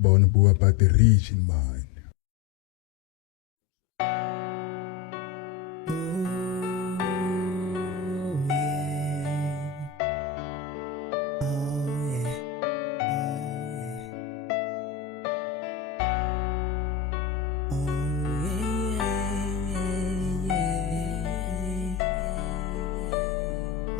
Born poor but rich in mind.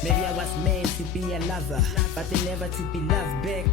Maybe I was meant to be a lover, but never to be loved back.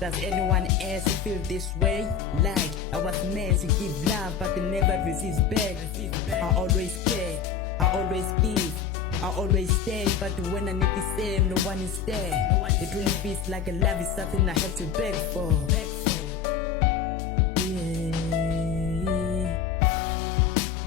Does anyone else feel this way? Like I was meant to give love, but never receive back. I always care, I always give, I always stay, but when I need the same, no one is there. It really feels like a love is something I have to beg for.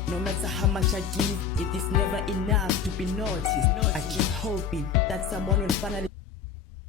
No matter how much I give, it is never enough to be noticed. I keep hoping that someone will finally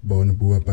Born poor but